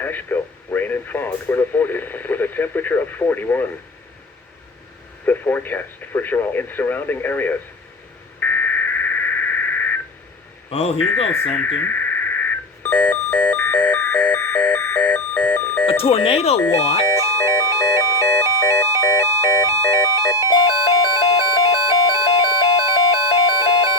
Asheville, rain and fog were reported with a temperature of 41. The forecast for Toronto and surrounding areas. Oh, here goes something. A tornado watch.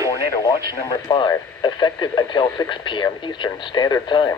Tornado watch number 5, effective until 6 p.m. Eastern Standard Time.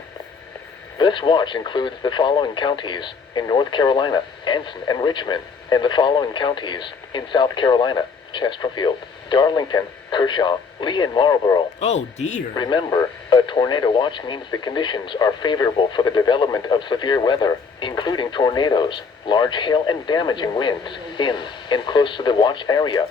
This watch includes the following counties in North Carolina, Anson and Richmond, and the following counties in South Carolina, Chesterfield, Darlington, Kershaw, Lee, and Marlborough. Oh dear. Remember, a tornado watch means the conditions are favorable for the development of severe weather, including tornadoes, large hail, and damaging winds in and close to the watch area.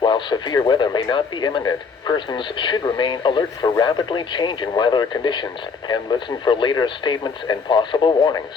While severe weather may not be imminent, persons should remain alert for rapidly changing weather conditions and listen for later statements and possible warnings.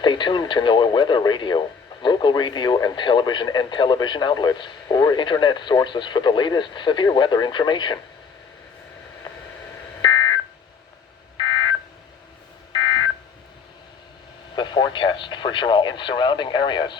Stay tuned to NOAA Weather Radio, local radio and television outlets, or internet sources for the latest severe weather information. The forecast for Toronto and surrounding areas.